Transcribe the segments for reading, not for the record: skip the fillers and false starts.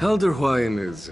Elder Hawaiian is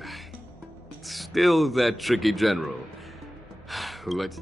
still that tricky general who lets...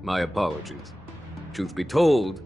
My apologies. Truth be told,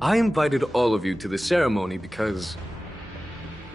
I invited all of you to the ceremony because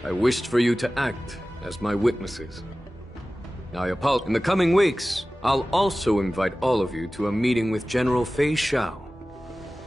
I wished for you to act as my witnesses. Now, in the coming weeks, I'll also invite all of you to a meeting with General Fei Xiao,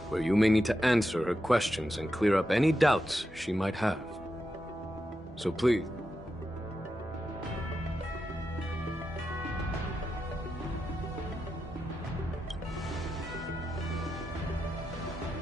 where you may need to answer her questions and clear up any doubts she might have. So please.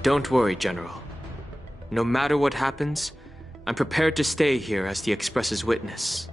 Don't worry, General. No matter what happens, I'm prepared to stay here as the Express's witness.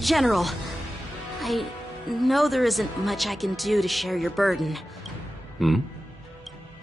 General, I know there isn't much I can do to share your burden.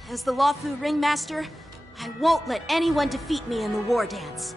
As the Lawfu Ringmaster, I won't let anyone defeat me in the war dance.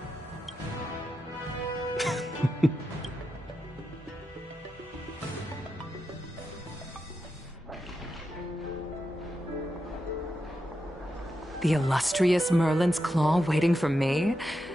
The illustrious Merlin's Claw waiting for me?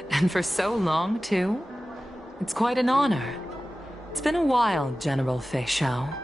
And for so long, too? It's quite an honor. It's been a while, General Fei Xiao.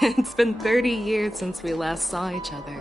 It's been 30 years since we last saw each other.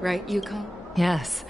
Right, Yukon? Yes.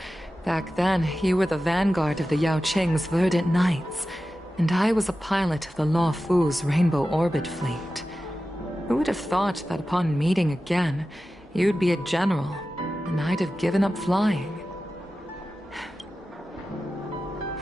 Back then, you were the vanguard of the Yao Qing's Verdant Knights, and I was a pilot of the Law Fu's Rainbow Orbit fleet. Who would have thought that upon meeting again, you'd be a general, and I'd have given up flying?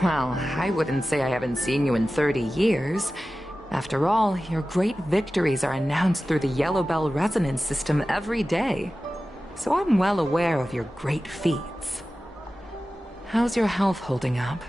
Well, I wouldn't say I haven't seen you in 30 years. After all, your great victories are announced through the Yellow Bell resonance system every day. So I'm well aware of your great feats. How's your health holding up?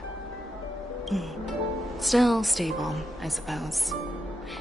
Still stable, I suppose.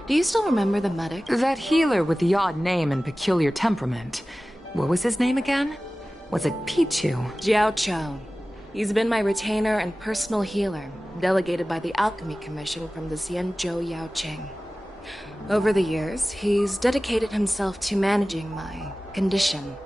Do you still remember the medic? That healer with the odd name and peculiar temperament. What was his name again? Was it Pichu? Jiao Chou. He's been my retainer and personal healer, delegated by the Alchemy Commission from the Xianzhou Yao Qing. Over the years, he's dedicated himself to managing my condition.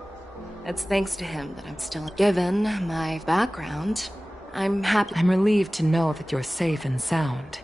It's thanks to him that I'm still... Given my background, I'm happy... I'm relieved to know that you're safe and sound.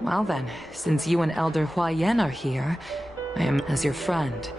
Well then, since you and Elder Huaiyan are here, I am as your friend.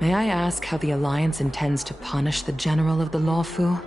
May I ask how the Alliance intends to punish the General of the Lawfu?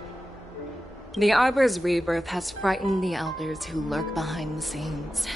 The Arbor's rebirth has frightened the elders who lurk behind the scenes.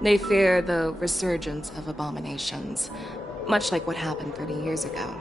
They fear the resurgence of abominations, much like what happened 30 years ago.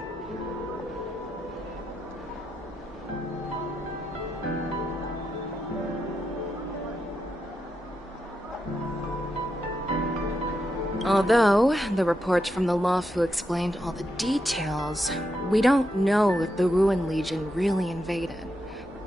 Although the report from the Lawfu explained all the details, we don't know if the Ruin Legion really invaded,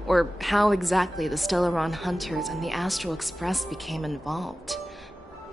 or how exactly the Stellaron Hunters and the Astral Express became involved.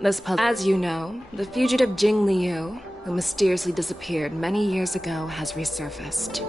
This puzzle... As you know, the fugitive Jing Liu, who mysteriously disappeared many years ago, has resurfaced.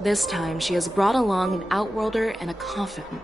This time, she has brought along an Outworlder and a coffin,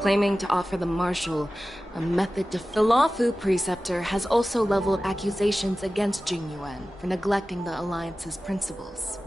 claiming to offer the Marshal a method to... The Lawfu Preceptor has also leveled accusations against Jing Yuan for neglecting the Alliance's principles.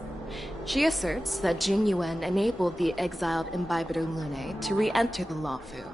She asserts that Jing Yuan enabled the exiled Imbibitor Lunae to re-enter the Lawfu,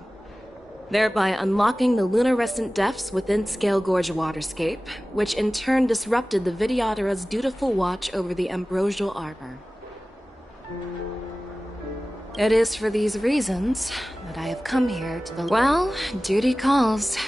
thereby unlocking the lunarescent depths within Scale Gorge Waterscape, which in turn disrupted the Vidyadhara's dutiful watch over the Ambrosial Arbor. It is for these reasons that I have come here to the... Well, duty calls.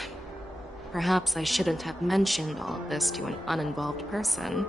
Perhaps I shouldn't have mentioned all of this to an uninvolved person,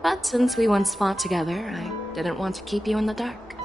but since we once fought together, I didn't want to keep you in the dark.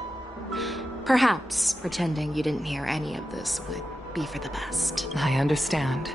Perhaps pretending you didn't hear any of this would be for the best. I understand.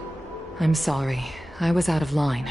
I'm sorry. I was out of line.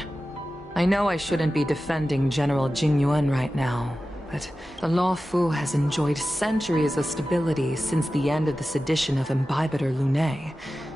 I know I shouldn't be defending General Jing Yuan right now, but the Lawfu has enjoyed centuries of stability since the end of the sedition of Imbibitor Lunae,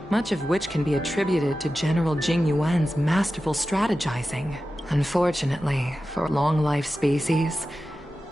much of which can be attributed to General Jing Yuan's masterful strategizing. Unfortunately, for long-life species,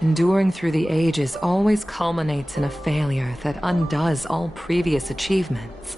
enduring through the ages always culminates in a failure that undoes all previous achievements.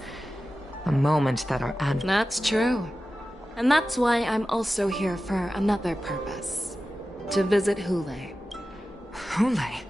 A moment that our That's true. And that's why I'm also here for another purpose. To visit Hule. Hule?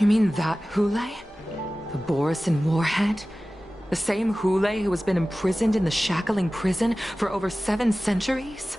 You mean that Hule? The Borisin warhead? The same Hule who has been imprisoned in the shackling prison for over 7 centuries?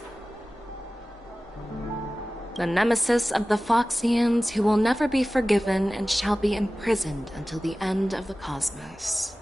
The nemesis of the Foxians who will never be forgiven and shall be imprisoned until the end of the cosmos.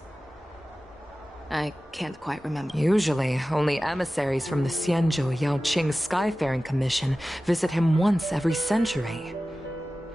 I can't quite remember. Usually, only emissaries from the Xianzhou Yaoqing Skyfaring Commission visit him once every century.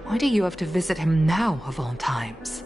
Why do you have to visit him now, of all times?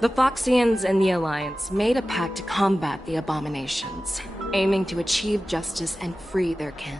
The Foxians and the Alliance made a pact to combat the abominations, aiming to achieve justice and free their kin.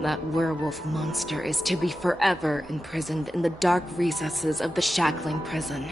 That werewolf monster is to be forever imprisoned in the dark recesses of the shackling prison,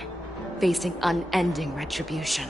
facing unending retribution.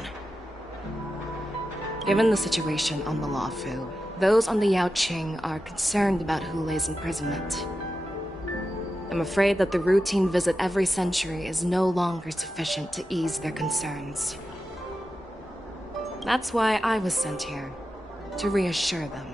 Given the situation on the Luofu, those on the Yaoqing are concerned about Hule's imprisonment. I'm afraid that the routine visit every century is no longer sufficient to ease their concerns. That's why I was sent here, to reassure them.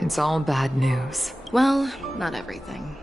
It's all bad news. Well, not everything.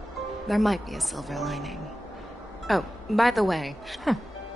There might be a silver lining. Oh, by the way,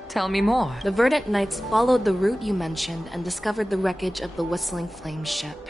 Tell me more. the Verdant Knights followed the route you mentioned and discovered the wreckage of the Whistling Flame ship.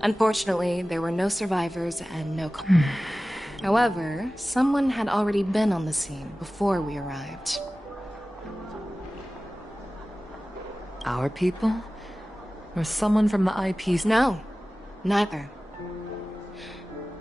Unfortunately, there were no survivors and no... However, someone had already been on the scene before we arrived. Our people? Or someone from the IP's... No, neither.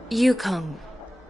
Yukong,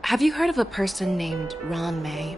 have you heard of a person named Ron May?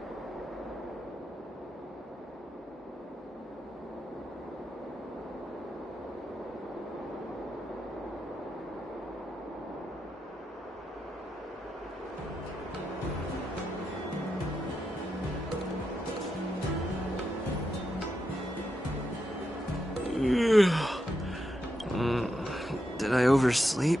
Did I oversleep?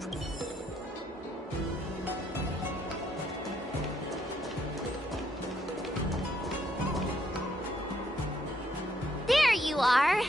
There you are.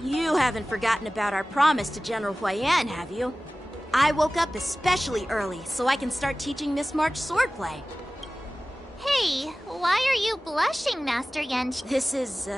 You haven't forgotten about our promise to General Huayan, have you? I woke up especially early so I can start teaching Miss March swordplay. Hey, why are you blushing, Master Yench? This is,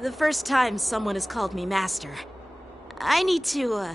the first time someone has called me Master. I need to,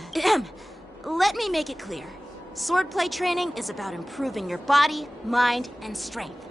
let me make it clear. Swordplay training is about improving your body, mind, and strength.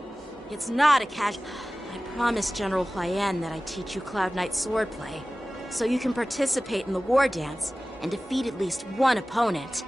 It's not a casual... I promised General Huayan that I'd teach you Cloud Knight swordplay, so you can participate in the war dance and defeat at least one opponent.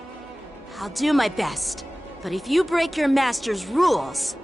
I'll do my best, but if you break your master's rules...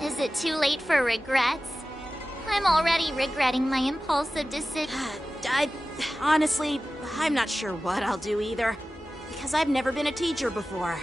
Is it too late for regrets? I'm already regretting my impulsive decision. Honestly, I'm not sure what I'll do either, because I've never been a teacher before.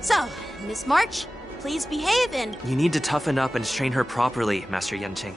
So, Miss March, please behave and... You need to toughen up and train her properly, Master Yenching.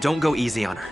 Don't go easy on her.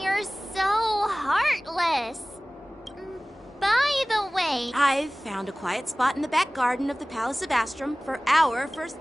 You're so heartless. By the way... I've found a quiet spot in the back garden of the Palace of Astrum for our first...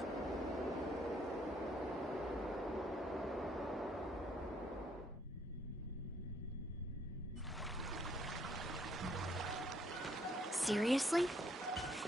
Seriously?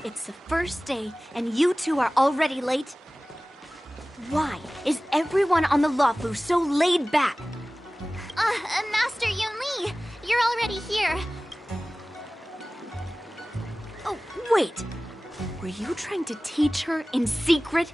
It's the first day, and you two are already late? Why is everyone on the Luofu so laid back? Master Yunli, you're already here. Oh, wait. Were you trying to teach her in secret?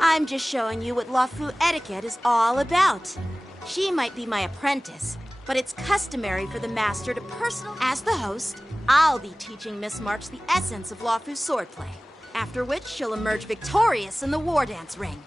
I'm just showing you what Luofu etiquette is all about. She might be my apprentice, but it's customary for the master to personally... As the host, I'll be teaching Miss March the essence of Luofu's swordplay, after which she'll emerge victorious in the war dance ring.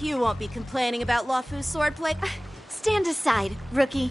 You won't be complaining about Luofu's swordplay. Stand aside, rookie.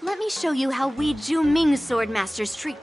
Let me show you how we Zhu-Ming sword masters treat...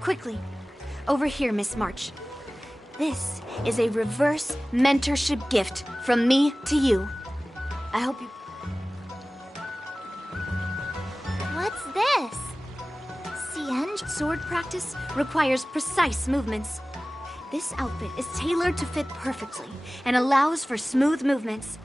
Quickly. Over here, Miss March. This is a reverse mentorship gift from me to you. I hope you... What's this? Sword practice requires precise movements. This outfit is tailored to fit perfectly and allows for smooth movements.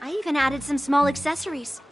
I even added some small accessories.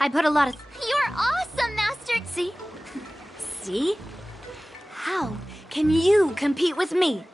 I put a lot of... You're awesome, Master! See? See? How can you compete with me?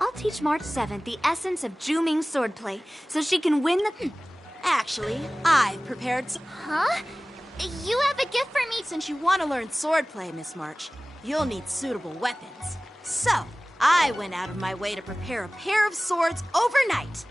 I'll teach March 7th the essence of Ju-Ming swordplay so she can win the... Actually, I've prepared some... Huh? You have a gift for me. Since you want to learn swordplay, Miss March, you'll need suitable weapons. So, I went out of my way to prepare a pair of swords overnight.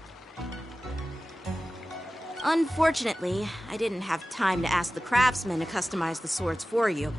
Unfortunately, I didn't have time to ask the craftsman to customize the swords for you.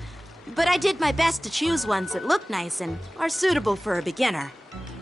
But I did my best to choose ones that look nice and are suitable for a beginner.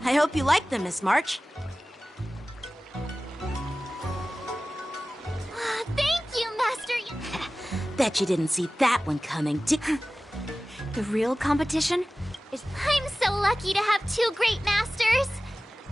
I hope you like them, Miss March. Thank you, Master. Bet you didn't see that one coming, did you? The real competition? I'm so lucky to have two great masters.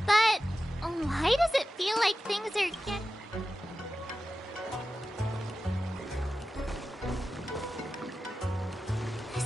But why does it feel like things are getting...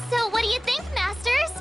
So what do you think, Masters?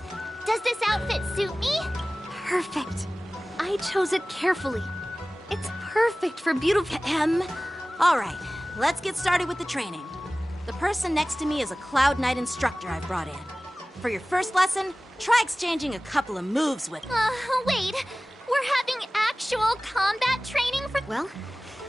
Does this outfit suit me? Perfect. I chose it carefully. It's perfect for beautiful... All right, let's get started with the training. The person next to me is a Cloud Knight instructor I've brought in. For your first lesson, try exchanging a couple of moves with... Wait. We're having actual combat training for... Well,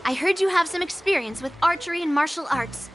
I heard you have some experience with archery and martial arts.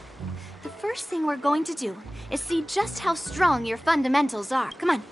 The first thing we're going to do is see just how strong your fundamentals are. Come on.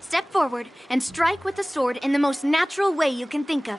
Step forward and strike with the sword in the most natural way you can think of.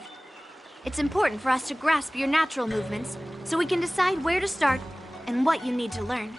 It's important for us to grasp your natural movements so we can decide where to start and what you need to learn.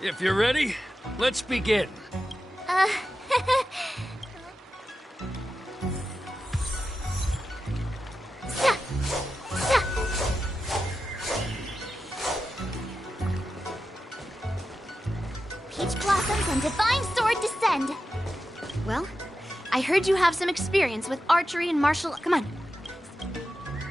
If you're ready, let's begin. Peach Blossoms and Divine Sword descend. Well, I heard you have some experience with archery and martial... Come on.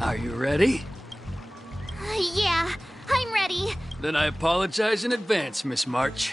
Are you ready? Yeah, I'm ready. Then I apologize in advance, Miss March.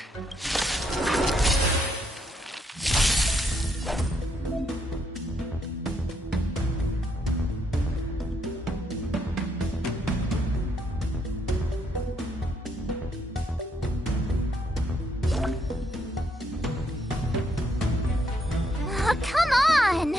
Come on!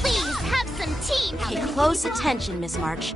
Please have some tea. Pay close attention, Miss March.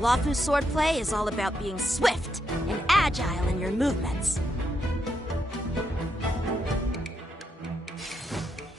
Lawfu swordplay is all about being swift and agile in your movements.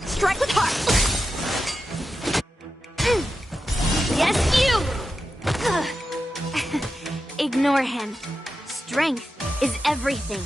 Strike with heart! Yes, you! Ignore him. Strength is everything.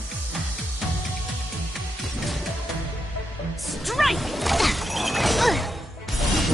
Strike!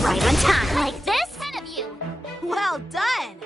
Right on time. Like this? 10 of you. Well done!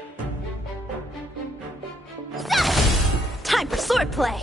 Time for swordplay!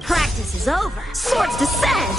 Practice is over. Swords descend!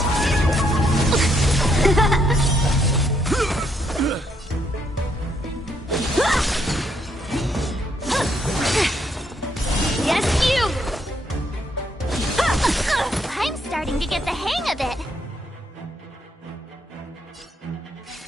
Yes, you! I'm starting to get the hang of it.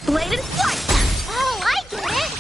Blade and flight! Oh, I get it!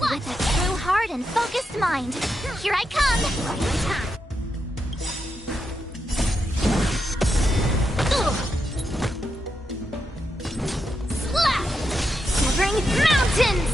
With a true heart and focused mind, here I come! Right on time. Slap! Severing mountains!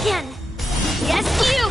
Again! Yes, you!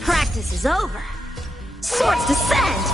Practice is over. Swords descend!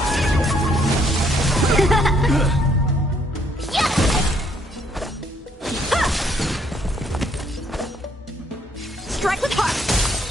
Strike with heart!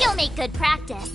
You'll make good practice.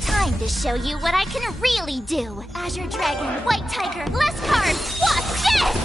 Time to show you what I can really do. Azure Dragon, White Tiger, less cards. Watch this!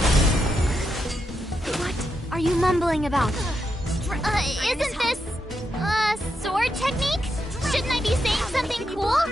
What are you mumbling about? Isn't this sword technique? Shouldn't I be saying something cool?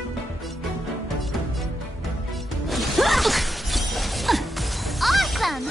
Awesome!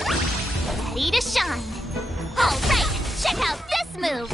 Ready to shine. Alright, check out this move!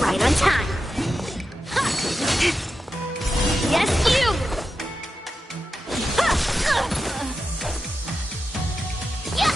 Right on time. Yes, you! Yeah!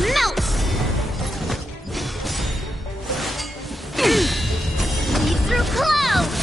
Melt! Lead through clouds!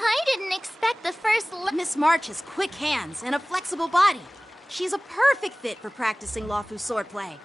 I didn't expect the first Miss March has quick hands and a flexible body. She's a perfect fit for practicing Lawfu swordplay.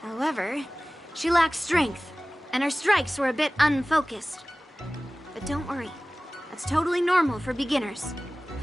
However, she lacks strength, and her strikes were a bit unfocused. But don't worry, that's totally normal for beginners.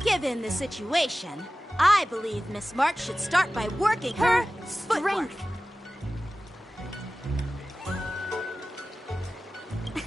Given the situation, I believe Miss March should start by working her footwork.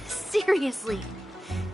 Seriously,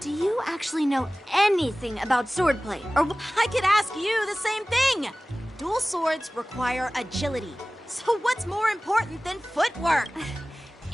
do you actually know anything about swordplay? Or I could ask you the same thing. Dual swords require agility. So what's more important than footwork?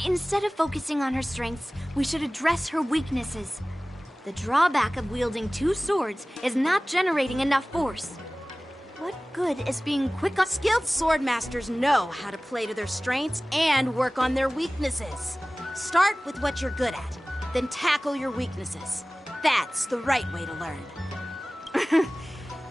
instead of focusing on her strengths, we should address her weaknesses. The drawback of wielding two swords is not generating enough force. What good is being quick on— Skilled sword masters know how to play to their strengths and work on their weaknesses. Start with what you're good at, then tackle your weaknesses. That's the right way to learn.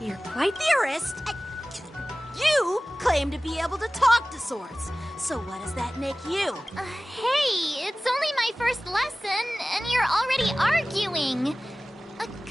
You're quite Theorist! You claim to be able to talk to swords. So what does that make you? Hey, it's only my first lesson, and you're already arguing.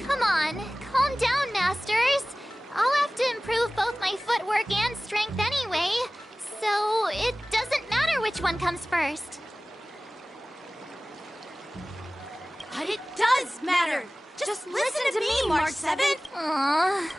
Come on, calm down, masters. I'll have to improve both my footwork and strength anyway, so it doesn't matter which one comes first. But it does matter! Just listen to me, March 7th! Aww.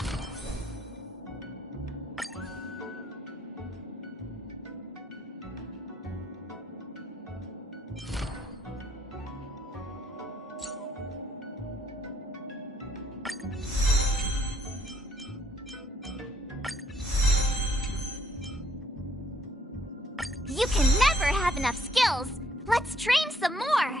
You can never have enough skills. Let's train some more.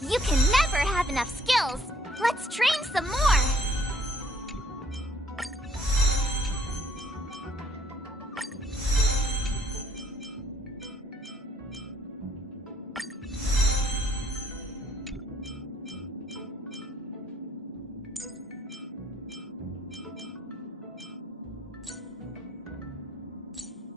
You can never have enough skills. Let's train some more.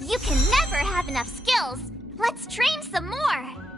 You can never have enough skills. Let's train some more.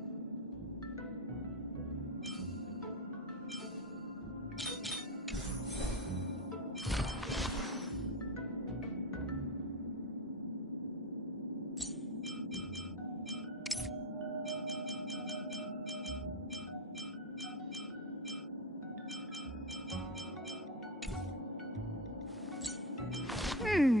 Hmm.